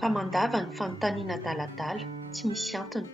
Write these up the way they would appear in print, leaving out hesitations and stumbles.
fa mandava ny fanontaniana adaladala tsy misy antony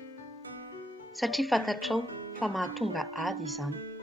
satria fantatrao fa mahatonga ady izany.